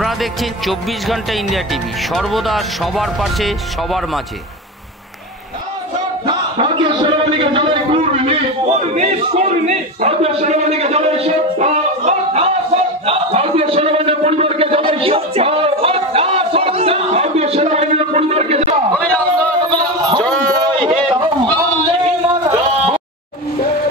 আপনারা দেখছেন 24 ঘন্টা ইন্ডিয়া টিভি, সর্বদা সবার পাশে সবার মাঝে।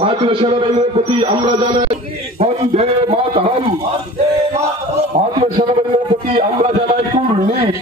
भारतीय सेनाबाहिনীর প্রতি আমরা জানাই বন্দে মাতরম। भारतीय सेनाबाहिনীর প্রতি আমরা জানাই কুর্নিশ।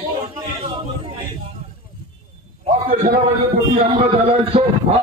भारतीय सेनाबाहिনীর প্রতি আমরা জানাই শ্রদ্ধা।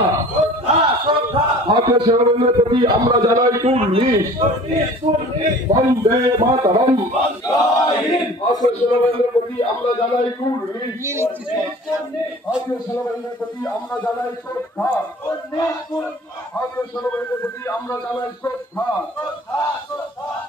भारतीय सेनाबाहिনীর প্রতি আমরা জানাই কুর্নিশ। বন্দে মাতরম। भारतीय सेनाबाहिনীর প্রতি আমরা জানাই কুর্নিশ। भारतीय सेनाबाहिনীর প্রতি আমরা জানাই শ্রদ্ধা। भारतीय सेनाबाहिনীর প্রতি আমরা জানাই শ্রদ্ধা।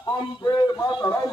বন্দে মাতরম।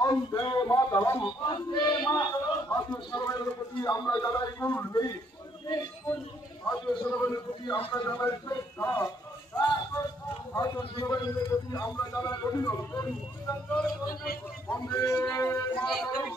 বন্দে মাতরম। भारतीय सेनाबाहिনীর প্রতি আমরা জানাই কুর্নিশ। भारतीय सेनाबाहिনীর প্রতি আমরা জানাই শ্রদ্ধা। भारतीय सेनाबाहिনীর প্রতি আমরা জানাই অভিনন্দন। বন্দে মাতরম।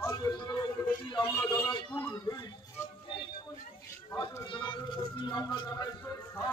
भारतीय सेनाबाहिনীর প্রতি আমরা জানাই কুর্নিশ। भारतीय सेनाबाहिনীর প্রতি আমরা জানাই শ্রদ্ধা।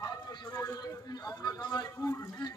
भारतीय सेनाबाहिনীর প্রতি আমরা জানাই কুর্নিশ।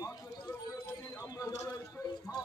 भारतीय सेनाबाहिনীর প্রতি আমরা জানাই শ্রদ্ধা।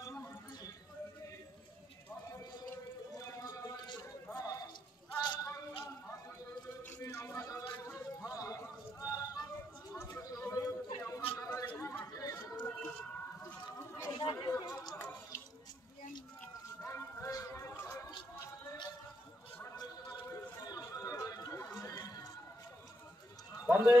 वंदे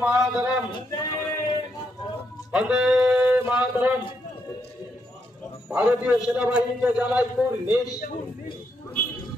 मातरम। वंदे मातरम। भारतीय सेनाबाहिनीকে জানাই কুর্নিশ।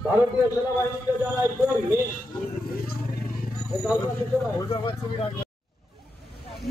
भारतीय सेनाबाहिनीকে জানাই কুর্নিশ।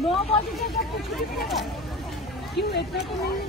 9 बजे तक छुट्टी पड़ेगा। क्यों इतना तो नहीं है?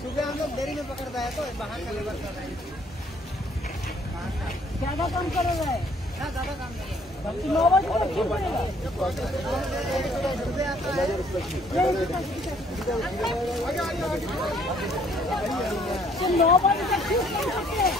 सुबह हम लोग देरी में पकड़ता है तो बाहर का लेबर कर रहे हैं। ज्यादा काम कर रहा है ना, ज्यादा काम नहीं है। 9 बजे तक छुट्टी पड़ेगा। सुबह आता है 9 बजे तक क्यों कर सकते हैं?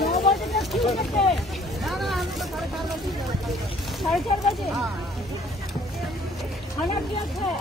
9 बजे तक क्यों करते हैं? हम तो 4:30 बजे खाना क्या है?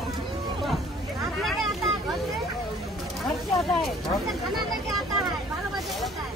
घर से आता है। खाना लेके आता है 12 बजे होता है।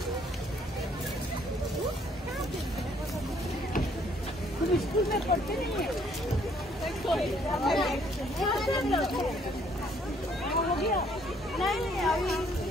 तुम स्कूल में पढ़ते नहीं है? हो गया? नहीं अभी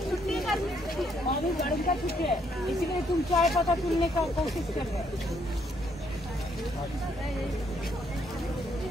छुट्टी करनी है। अभी गर्मी का छुट्टी है, इसलिए तुम चाय पत्ता चुनने का कोशिश कर रहे हो।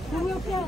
तुम लोग क्या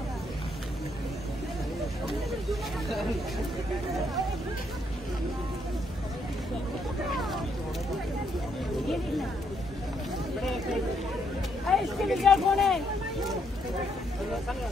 इसके लिए कौन है?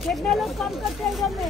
कितने लोग काम करते हैं घर में?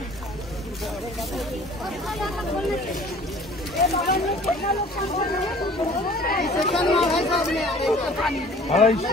कितना लोग काम कर रहे हैं?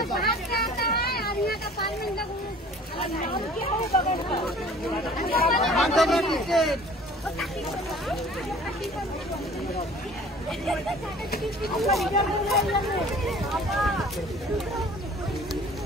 बाहर से आता है और यहाँ का पानी लोग क्या है बगैर का?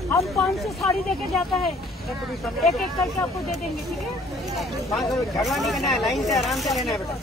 हम 500 साड़ी देके जाता है, एक एक करके आपको दे देंगे, ठीक है? झगड़ा नहीं करना है, लाइन से आराम से लेना है बेटा।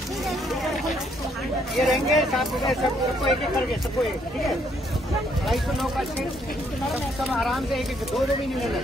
ये रहेंगे 7 रुपए सबको एक एक करके, सबको एक, ठीक है? 250 का सब आराम से एक एक, 2 भी नहीं लेना।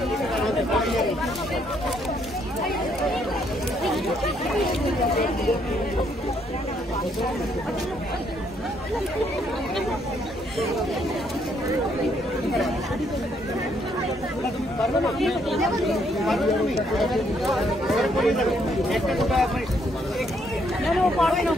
वो पाड़े ना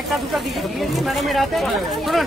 একটা দুটো দিকে দিয়েছি ম্যাডামের হাতে শুনুন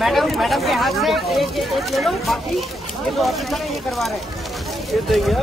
मैडम के हाथ से एक ले लो बाकी ये तो ऑफिसर है ये करवा रहे हैं ये देंगे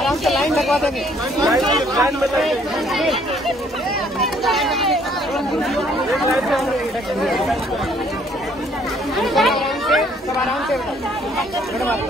आराम से लाइन लगवा देंगे लाइन बताइए सब आराम से मैडम आप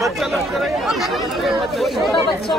बच्चा लोग छोटा बच्चा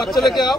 बच्चे लेके आओ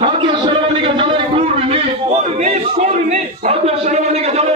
भारतीय सेनाबाहिनीका जवान भारतीय सेनाबाहिनीका जवान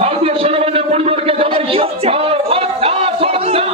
भारतीय सेनाबाहिनीका परिवारका जवान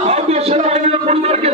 भारतीय सेनाबाहिनीका परिवारका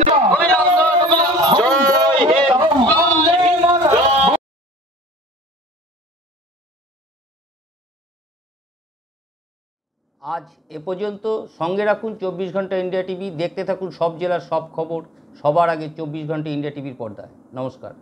আজ এ পর্যন্ত। সঙ্গে রাখুন 24 ঘন্টা ইন্ডিয়া টিভি। দেখতে থাকুন সব জেলার সব খবর সবার আগে 24 ঘন্টা ইন্ডিয়া টিভির পর্দায়। নমস্কার।